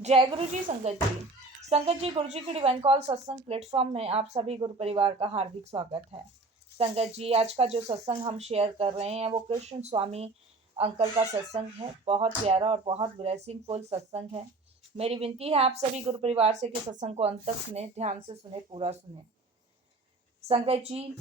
जय गुरु जी। संगत जी, गुरु जी की डिवाइन कॉल सत्संग प्लेटफॉर्म में आप सभी गुरु परिवार का हार्दिक स्वागत है। संगत जी, आज का जो सत्संग हम शेयर कर रहे हैं वो कृष्ण स्वामी अंकल का सत्संग है। बहुत प्यारा और बहुत ब्लेसिंग फुल सत्संग है। मेरी विनती है आप सभी गुरु परिवार से कि सत्संग को अंत तक सुने, ध्यान से सुने, पूरा सुने। संगत जी,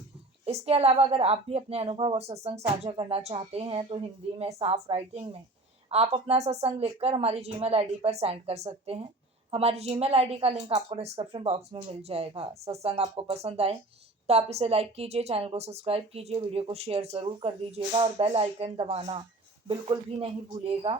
इसके अलावा अगर आप भी अपने अनुभव और सत्संग साझा करना चाहते हैं तो हिंदी में साफ राइटिंग में आप अपना सत्संग लिखकर हमारी जीमेल आईडी पर सेंड कर सकते हैं। हमारी जीमेल आईडी का लिंक आपको डिस्क्रिप्शन बॉक्स में मिल जाएगा। सत्संग आपको पसंद आए तो आप इसे लाइक कीजिए, चैनल को सब्सक्राइब कीजिए, वीडियो को शेयर जरूर कर दीजिएगा और बेल आइकन दबाना बिल्कुल भी नहीं भूलिएगा।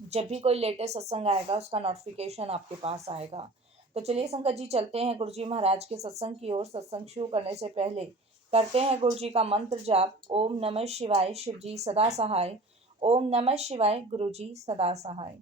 जब भी कोई लेटेस्ट सत्संग आएगा उसका नोटिफिकेशन आपके पास आएगा। तो चलिए संगत जी, चलते हैं गुरु जी महाराज के सत्संग की ओर। सत्संग शुरू करने से पहले करते हैं गुरु जी का मंत्र जाप। ओम नमः शिवाय, शिव जी सदा सहाय। ओम नमः शिवाय, गुरु जी सदा सहाय।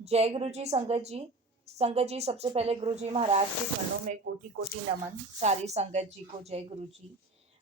जय गुरु जी। संगत जी, सबसे पहले गुरु जी महाराज के चरणों में कोटि कोटि नमन। सारी संगत जी को जय गुरु जी।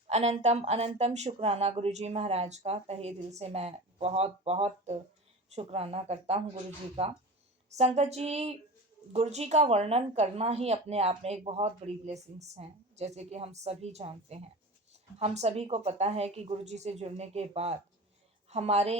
अनंतम अनंतम शुक्राना गुरु जी महाराज का। तहे दिल से मैं बहुत बहुत शुक्राना करता हूँ गुरु जी का। संगत जी, गुरु जी का वर्णन करना ही अपने आप में एक बहुत बड़ी ब्लेसिंग्स है। जैसे कि हम सभी जानते हैं, हम सभी को पता है कि गुरु जी से जुड़ने के बाद हमारे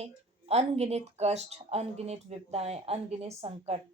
अनगिनत कष्ट, अनगिनत विपदाएं, अनगिनत संकट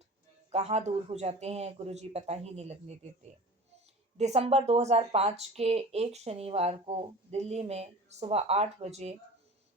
कहाँ दूर हो जाते हैं, गुरु जी पता ही नहीं लगने देते। दिसंबर 2005 के एक शनिवार को दिल्ली में सुबह 8 बजे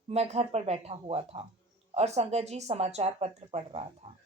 मैं घर पर बैठा हुआ था और संगत जी समाचार पत्र पढ़ रहा था।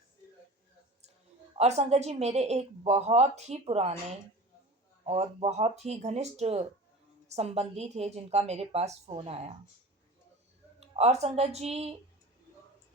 और संगत जी, मेरे एक बहुत ही पुराने और बहुत ही घनिष्ठ संबंधी थे जिनका मेरे पास फोन आया। और संगत जी,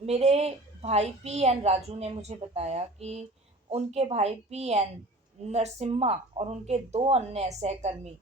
मेरे भाई पी एन राजू ने मुझे बताया कि उनके भाई पी एन नरसिम्हा और उनके दो अन्य सहकर्मी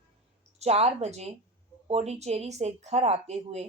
4 बजे पौडीचेरी से घर आते हुए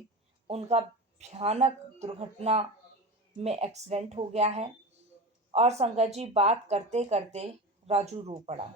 उनका भयानक दुर्घटना में एक्सीडेंट हो गया है। और संगत जी, बात करते करते राजू रो पड़ा।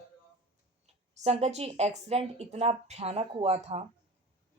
संगत जी, एक्सीडेंट इतना भयानक हुआ था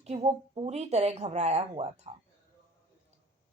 कि वो पूरी तरह घबराया हुआ था।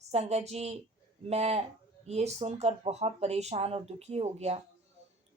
संगत जी, मैं ये सुनकर बहुत परेशान और दुखी हो गया।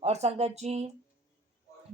और संगत जी,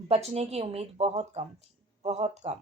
बचने की उम्मीद बहुत कम थी, बहुत कम।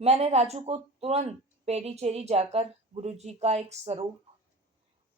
मैंने राजू को तुरंत पेडीचेरी जाकर गुरुजी का एक स्वरूप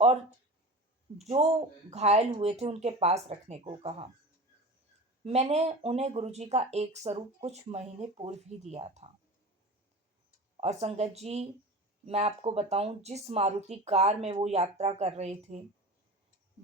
और जो घायल हुए थे उनके पास रखने को कहा। मैंने उन्हें गुरुजी का एक स्वरूप कुछ महीने पूर्व ही दिया था। और संगत जी, मैं आपको बताऊं, जिस मारुति कार में वो यात्रा कर रहे थे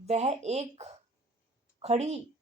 वह एक खड़ी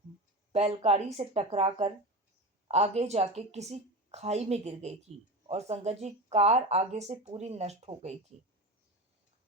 बैलगाड़ी से टकराकर आगे जाके किसी खाई में गिर गई थी। और संगत जी, कार आगे से पूरी नष्ट हो गई थी।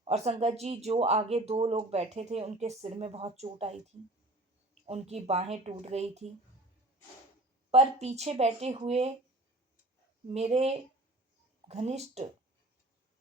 और संगत जी, जो आगे दो लोग बैठे थे उनके सिर में बहुत चोट आई थी, उनकी बाहें टूट गई थी। पर पीछे बैठे हुए मेरे घनिष्ठ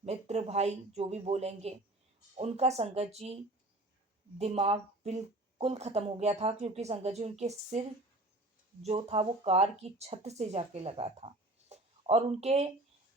मित्र भाई जो भी बोलेंगे, उनका संगत जी दिमाग बिल्कुल खत्म हो गया था, क्योंकि संगत जी उनके सिर जो था वो कार की छत से जाके लगा था और उनके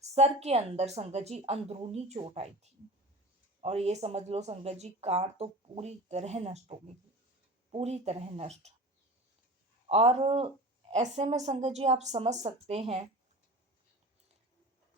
सर के अंदर संगत जी अंदरूनी चोट आई थी। और ये समझ लो संगत जी, कार तो पूरी तरह नष्ट हो गई थी, पूरी तरह नष्ट। और ऐसे में संगत जी, आप समझ सकते हैं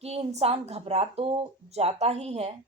कि इंसान घबरा तो जाता ही है,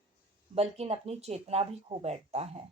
बल्कि अपनी चेतना भी खो बैठता है।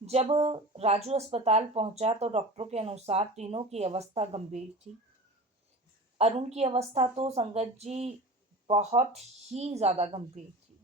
जब राजू अस्पताल पहुंचा तो डॉक्टरों के अनुसार तीनों की अवस्था गंभीर थी। अरुण की अवस्था तो संगत जी बहुत ही ज्यादा गंभीर थी।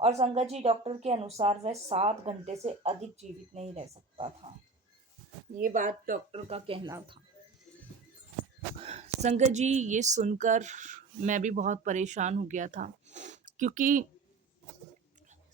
और संगत जी, डॉक्टर के अनुसार वह 7 घंटे से अधिक जीवित नहीं रह सकता था। ये बात डॉक्टर का कहना था। संगत जी, ये सुनकर मैं भी बहुत परेशान हो गया था, क्योंकि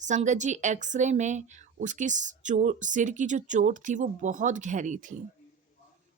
संगत जी एक्सरे में उसकी सिर की जो चोट थी वो बहुत गहरी थी।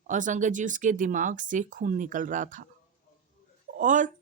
और संगत जी, उसके दिमाग से खून निकल रहा था और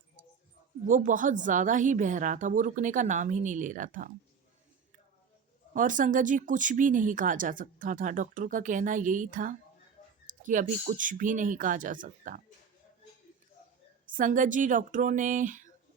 वो बहुत ज़्यादा ही बह रहा था, वो रुकने का नाम ही नहीं ले रहा था। और संगत जी, कुछ भी नहीं कहा जा सकता था। डॉक्टर का कहना यही था कि अभी कुछ भी नहीं कहा जा सकता। संगत जी, डॉक्टरों ने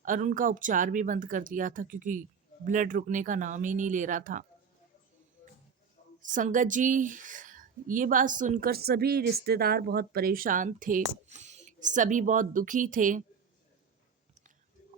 अरुण का उपचार भी बंद कर दिया था, क्योंकि ब्लड रुकने का नाम ही नहीं ले रहा था। संगत जी, ये बात सुनकर सभी रिश्तेदार बहुत परेशान थे, सभी बहुत दुखी थे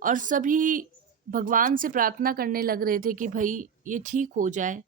और सभी भगवान से प्रार्थना करने लग रहे थे कि भाई ये ठीक हो जाए।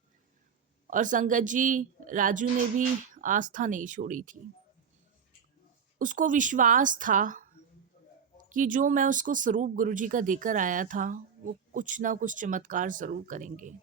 और संगत जी, राजू ने भी आस्था नहीं छोड़ी थी। उसको विश्वास था कि जो मैं उसको स्वरूप गुरुजी का देकर आया था, वो कुछ ना कुछ चमत्कार ज़रूर करेंगे।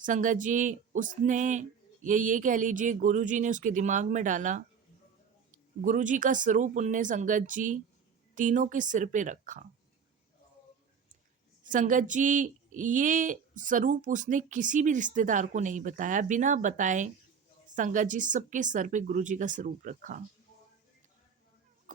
संगत जी, उसने ये कह लीजिए, गुरुजी ने उसके दिमाग में डाला। गुरुजी का स्वरूप उनने संगत जी तीनों के सिर पे रखा। संगत जी, ये स्वरूप उसने किसी भी रिश्तेदार को नहीं बताया, बिना बताए संगत जी सबके सर पे गुरुजी का स्वरूप रखा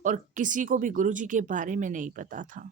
और किसी को भी गुरुजी के बारे में नहीं पता था।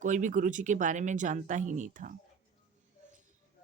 कोई भी गुरुजी के बारे में जानता ही नहीं था।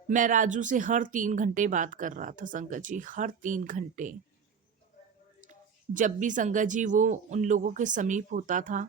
मैं राजू से हर 3 घंटे बात कर रहा था संगत जी, हर 3 घंटे। जब भी संगत जी वो उन लोगों के समीप होता था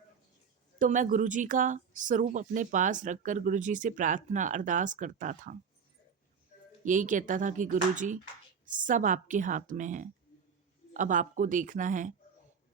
तो मैं गुरुजी का स्वरूप अपने पास रखकर गुरुजी से प्रार्थना अरदास करता था। यही कहता था कि गुरुजी, सब आपके हाथ में है, अब आपको देखना है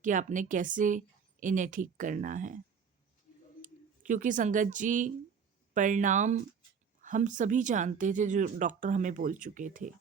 कि आपने कैसे इन्हें ठीक करना है। क्योंकि संगत जी, परिणाम हम सभी जानते थे जो डॉक्टर हमें बोल चुके थे।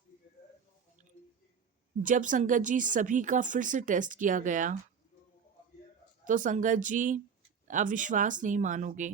जब संगत जी सभी का फिर से टेस्ट किया गया तो संगत जी, आप विश्वास नहीं मानोगे,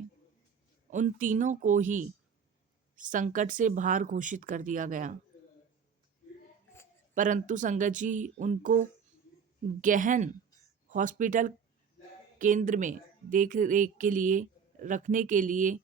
उन तीनों को ही संकट से बाहर घोषित कर दिया गया। परंतु संगत जी, उनको गहन हॉस्पिटल केंद्र में देख रेख के लिए रखने के लिए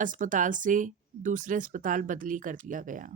अस्पताल से दूसरे अस्पताल बदली कर दिया गया।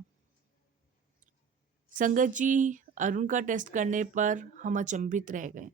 संगत जी, अरुण का टेस्ट करने पर हम अचंभित रह गए।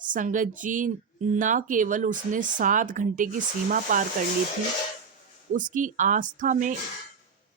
संगत जी, न केवल उसने 7 घंटे की सीमा पार कर ली थी, उसकी आस्था में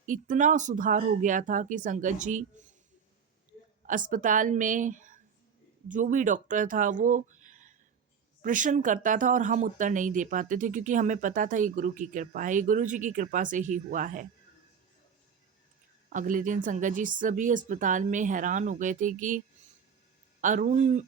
इतना सुधार हो गया था कि संगत जी, अस्पताल में जो भी डॉक्टर था वो प्रश्न करता था और हम उत्तर नहीं दे पाते थे, क्योंकि हमें पता था ये गुरु की कृपा है, ये गुरु जी की कृपा से ही हुआ है। अगले दिन संगत जी सभी अस्पताल में हैरान हो गए थे कि अरुण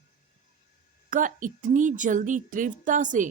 का इतनी जल्दी तीव्रता से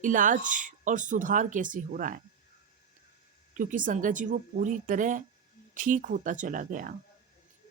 इलाज और सुधार कैसे हो रहा है, क्योंकि संगत जी वो पूरी तरह ठीक होता चला गया।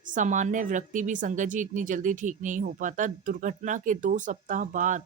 सामान्य व्यक्ति भी संगत जी इतनी जल्दी ठीक नहीं हो पाता। दुर्घटना के 2 सप्ताह बाद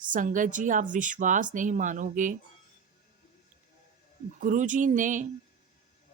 संगत जी, आप विश्वास नहीं मानोगे, गुरुजी ने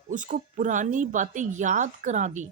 उसको पुरानी बातें याद करा दी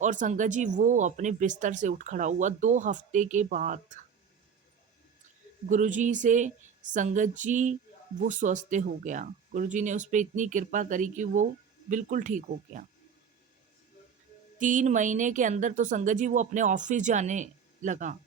और संगत जी वो अपने बिस्तर से उठ खड़ा हुआ 2 हफ्ते के बाद। गुरुजी से संगत जी वो स्वस्थ हो गया। गुरुजी ने उस पर इतनी कृपा करी कि वो बिल्कुल ठीक हो गया। 3 महीने के अंदर तो संगत जी वो अपने ऑफिस जाने लगा।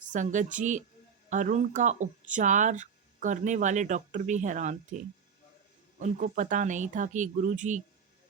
संगत जी, अरुण का उपचार करने वाले डॉक्टर भी हैरान थे। उनको पता नहीं था कि गुरुजी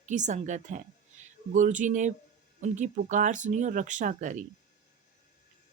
की संगत है। गुरुजी ने उनकी पुकार सुनी और रक्षा करी।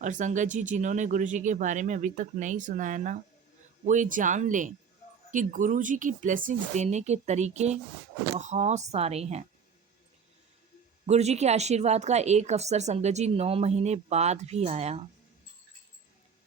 और संगत जी, जिन्होंने गुरुजी के बारे में अभी तक नहीं सुना है ना, वो ये जान लें कि गुरुजी की ब्लेसिंग देने के तरीके बहुत सारे हैं। गुरुजी के आशीर्वाद का एक अवसर संगत जी 9 महीने बाद भी आया,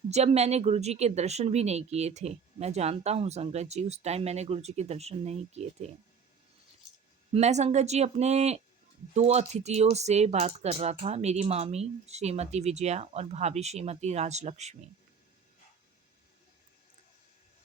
जब मैंने गुरुजी के दर्शन भी नहीं किए थे। मैं जानता हूँ संगत जी, उस टाइम मैंने गुरुजी के दर्शन नहीं किए थे। मैं संगत जी अपने 2 अतिथियों से बात कर रहा था, मेरी मामी श्रीमती विजया और भाभी श्रीमती राजलक्ष्मी।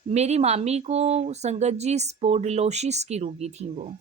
मेरी मामी को संगत जी स्पोडिलोसिस की रोगी थी वो,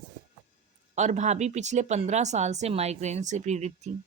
और भाभी पिछले 15 साल से माइग्रेन से पीड़ित थी।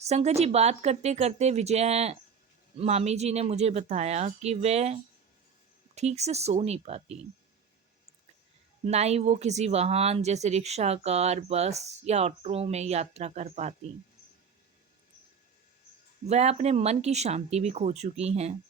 संगत जी, बात करते करते विजय मामी जी ने मुझे बताया कि वह ठीक से सो नहीं पाती, ना ही वो किसी वाहन जैसे रिक्शा, कार, बस या ऑटो में यात्रा कर पाती। वह अपने मन की शांति भी खो चुकी हैं।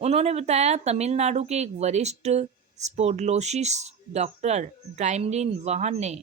उन्होंने बताया, तमिलनाडु के एक वरिष्ठ स्पोडिलोसिस डॉक्टर ड्राइमलिन वाहन ने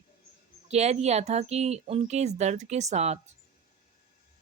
कह दिया था कि उनके इस दर्द के साथ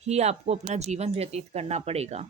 ही आपको अपना जीवन व्यतीत करना पड़ेगा।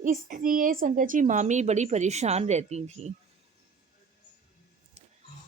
इसलिए संगत जी, मामी बड़ी परेशान रहती थी।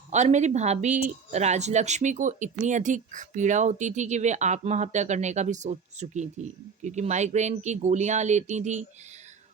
और मेरी भाभी राजलक्ष्मी को इतनी अधिक पीड़ा होती थी कि वे आत्महत्या करने का भी सोच चुकी थी, क्योंकि माइग्रेन की गोलियां लेती थी।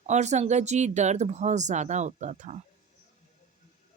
और संगत जी, दर्द बहुत ज़्यादा होता था,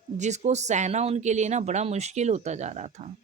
जिसको सहना उनके लिए ना बड़ा मुश्किल होता जा रहा था।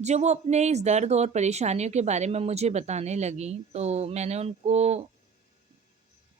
जब वो अपने इस दर्द और परेशानियों के बारे में मुझे बताने लगी, तो मैंने उनको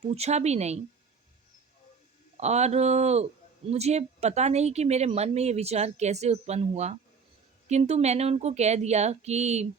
पूछा भी नहीं। और मुझे पता नहीं कि मेरे मन में ये विचार कैसे उत्पन्न हुआ, किंतु मैंने उनको कह दिया कि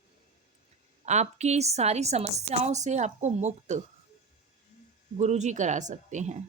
आपकी इस सारी समस्याओं से आपको मुक्त गुरुजी करा सकते हैं।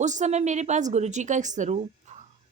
उस समय मेरे पास गुरुजी का एक स्वरूप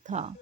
था,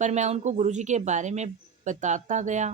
पर मैं उनको गुरुजी के बारे में बताता गया।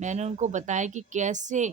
मैंने उनको बताया कि कैसे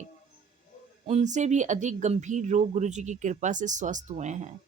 उनसे भी अधिक गंभीर रोग गुरुजी की कृपा से स्वस्थ हुए हैं।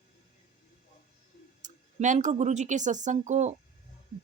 मैं उनको गुरुजी के सत्संग को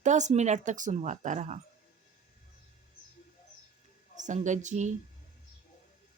10 मिनट तक सुनवाता रहा। संगत जी,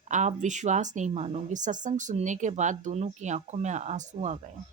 आप विश्वास नहीं मानोगे, सत्संग सुनने के बाद दोनों की आंखों में आंसू आ गए।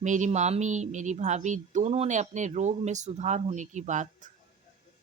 मेरी मामी, मेरी भाभी दोनों ने अपने रोग में सुधार होने की बात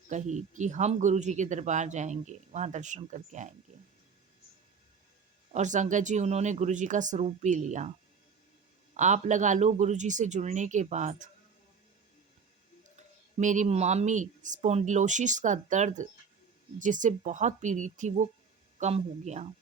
कही कि हम गुरुजी के दरबार जाएंगे, वहां दर्शन करके आएंगे। और संगत जी, उन्होंने गुरुजी का स्वरूप भी लिया। आप लगा लो, गुरुजी से जुड़ने के बाद मेरी मामी स्पॉन्डिलोसिस का दर्द, जिससे बहुत पीड़ित थी, वो कम हो गया।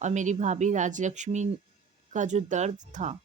और मेरी भाभी राजलक्ष्मी का जो दर्द था,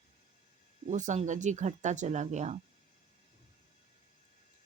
वो संगत जी घटता चला गया,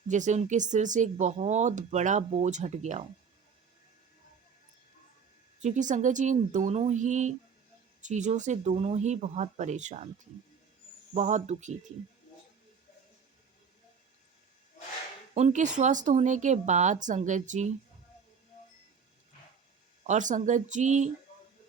जैसे उनके सिर से एक बहुत बड़ा बोझ हट गया हो। क्योंकि संगत जी, इन दोनों ही चीज़ों से दोनों ही बहुत परेशान थी, बहुत दुखी थी। उनके स्वस्थ होने के बाद संगत जी, और संगत जी,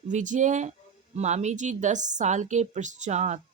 विजय मामी जी 10 साल के पश्चात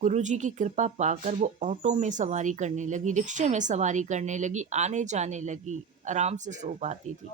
गुरुजी की कृपा पाकर वो ऑटो में सवारी करने लगी, रिक्शे में सवारी करने लगी, आने जाने लगी, आराम से सो पाती थी।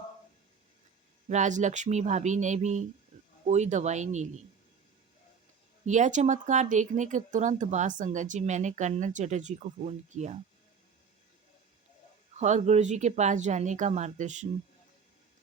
राजलक्ष्मी भाभी ने भी कोई दवाई नहीं ली। यह चमत्कार देखने के तुरंत बाद संगत जी, मैंने कर्नल चटर्जी को फोन किया और गुरुजी के पास जाने का मार्गदर्शन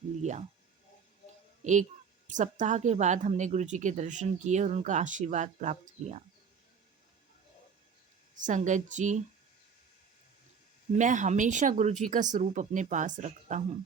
लिया। एक सप्ताह के बाद हमने गुरुजी के दर्शन किए और उनका आशीर्वाद प्राप्त किया। संगत जी, मैं हमेशा गुरुजी का स्वरूप अपने पास रखता हूँ।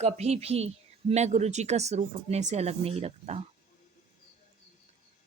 कभी भी मैं गुरुजी का स्वरूप अपने से अलग नहीं रखता।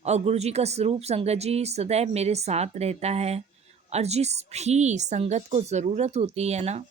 और गुरुजी का स्वरूप संगत जी सदैव मेरे साथ रहता है। और जिस भी संगत को ज़रूरत होती है ना,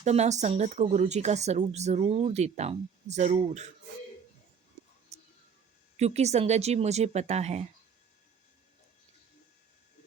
तो मैं उस संगत को गुरुजी का स्वरूप ज़रूर देता हूँ, ज़रूर। क्योंकि संगत जी, मुझे पता है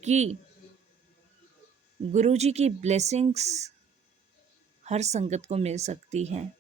कि गुरुजी की ब्लेसिंग्स हर संगत को मिल सकती है।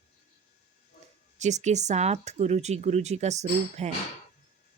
जिसके साथ गुरुजी का स्वरूप है,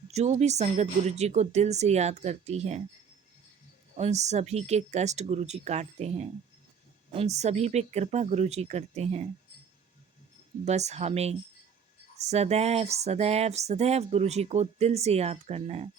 जो भी संगत गुरुजी को दिल से याद करती है, उन सभी के कष्ट गुरुजी काटते हैं, उन सभी पे कृपा गुरुजी करते हैं। बस हमें सदैव सदैव सदैव गुरुजी को दिल से याद करना है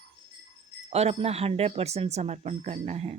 और अपना 100% समर्पण करना है।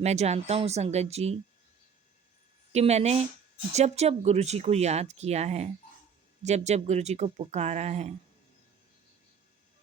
मैं जानता हूँ संगत जी कि मैंने जब जब गुरुजी को याद किया है, जब जब गुरुजी को पुकारा है,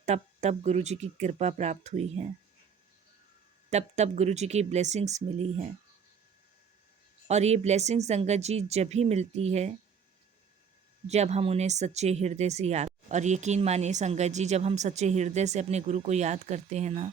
तब तब गुरुजी की कृपा प्राप्त हुई है, तब तब गुरुजी की ब्लेसिंग्स मिली है। और ये ब्लेसिंग संगत जी जब ही मिलती है जब हम उन्हें सच्चे हृदय से याद। और यकीन मानिए संगत जी, जब हम सच्चे हृदय से अपने गुरु को याद करते हैं ना,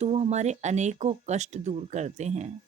तो वो हमारे अनेकों कष्ट दूर करते हैं,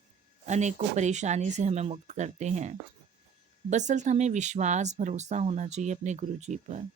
अनेकों परेशानी से हमें मुक्त करते हैं। बसल्त हमें विश्वास भरोसा होना चाहिए अपने गुरु जी पर।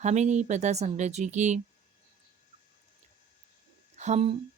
हमें नहीं पता संगत जी कि हम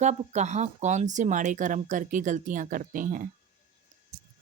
कब कहाँ कौन से माड़े कर्म करके गलतियाँ करते हैं,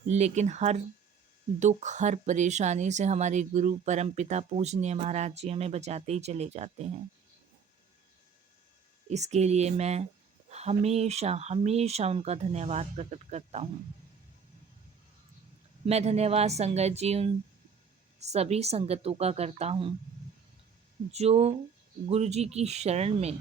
लेकिन हर दुख हर परेशानी से हमारे गुरु परम पिता पूजनीय महाराज जी हमें बचाते ही चले जाते हैं। इसके लिए मैं हमेशा हमेशा उनका धन्यवाद प्रकट करता हूँ। मैं धन्यवाद संगत जी उन सभी संगतों का करता हूँ जो गुरु जी की शरण में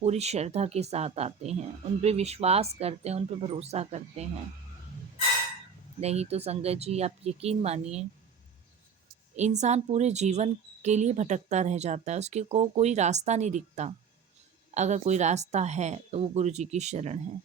पूरी श्रद्धा के साथ आते हैं, उन पे विश्वास करते हैं, उन पे भरोसा करते हैं। नहीं तो संगत जी आप यकीन मानिए, इंसान पूरे जीवन के लिए भटकता रह जाता है, उसके को कोई रास्ता नहीं दिखता। अगर कोई रास्ता है तो वो गुरु जी की शरण है।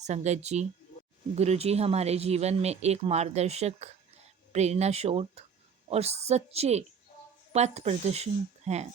संगत जी, गुरु जी हमारे जीवन में एक मार्गदर्शक, प्रेरणा स्रोत और सच्चे पथ प्रदर्शक हैं।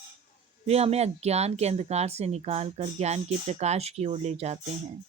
वे हमें अज्ञान के अंधकार से निकालकर ज्ञान के प्रकाश की ओर ले जाते हैं।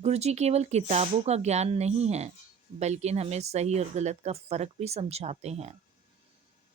गुरुजी केवल किताबों का ज्ञान नहीं है, बल्कि हमें सही और गलत का फर्क भी समझाते हैं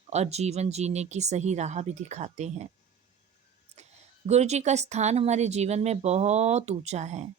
और जीवन जीने की सही राह भी दिखाते हैं। गुरुजी का स्थान हमारे जीवन में बहुत ऊंचा है।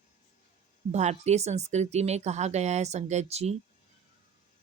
भारतीय संस्कृति में कहा गया है संगत जी,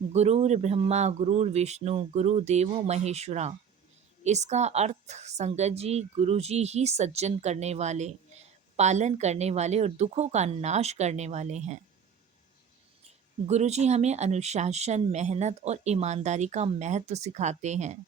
गुरुर ब्रह्मा गुरुर विष्णु गुरु देवो महेश्वरा। इसका अर्थ संगत जी, गुरु जी ही सज्जन करने वाले, पालन करने वाले और दुखों का नाश करने वाले हैं। गुरु जी हमें अनुशासन, मेहनत और ईमानदारी का महत्व सिखाते हैं।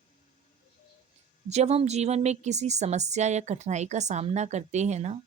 जब हम जीवन में किसी समस्या या कठिनाई का सामना करते हैं ना,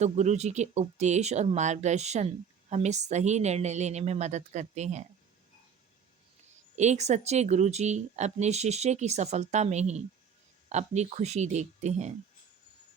तो गुरु जी के उपदेश और मार्गदर्शन हमें सही निर्णय लेने में मदद करते हैं। एक सच्चे गुरु जी अपने शिष्य की सफलता में ही अपनी खुशी देखते हैं।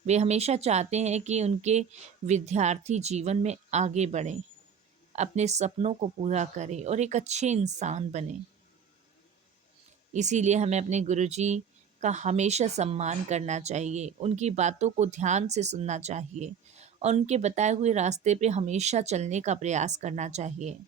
वे हमेशा चाहते हैं कि उनके विद्यार्थी जीवन में आगे बढ़ें, अपने सपनों को पूरा करें और एक अच्छे इंसान बने। इसीलिए हमें अपने गुरुजी का हमेशा सम्मान करना चाहिए, उनकी बातों को ध्यान से सुनना चाहिए और उनके बताए हुए रास्ते पे हमेशा चलने का प्रयास करना चाहिए।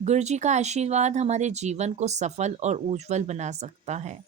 गुरुजी का आशीर्वाद हमारे जीवन को सफल और उज्जवल बना सकता है।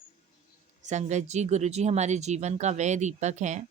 संगत जी, गुरुजी हमारे जीवन का वह दीपक हैं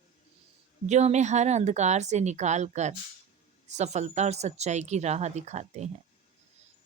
जो हमें हर अंधकार से निकाल कर सफलता और सच्चाई की राह दिखाते हैं।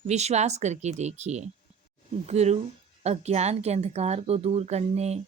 विश्वास करके देखिए, गुरु अज्ञान के अंधकार को दूर करने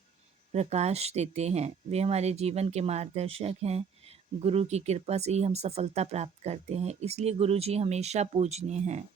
प्रकाश देते हैं। वे हमारे जीवन के मार्गदर्शक हैं। गुरु की कृपा से ही हम सफलता प्राप्त करते हैं, इसलिए गुरु जी हमेशा पूजनीय हैं।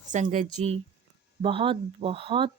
संगत जी, बहुत बहुत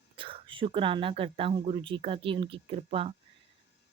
शुक्राना करता हूँ गुरु जी का कि उनकी कृपा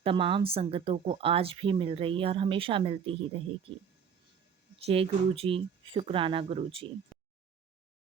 तमाम संगतों को आज भी मिल रही है और हमेशा मिलती ही रहेगी। जय गुरु जी, शुक्राना गुरु जी।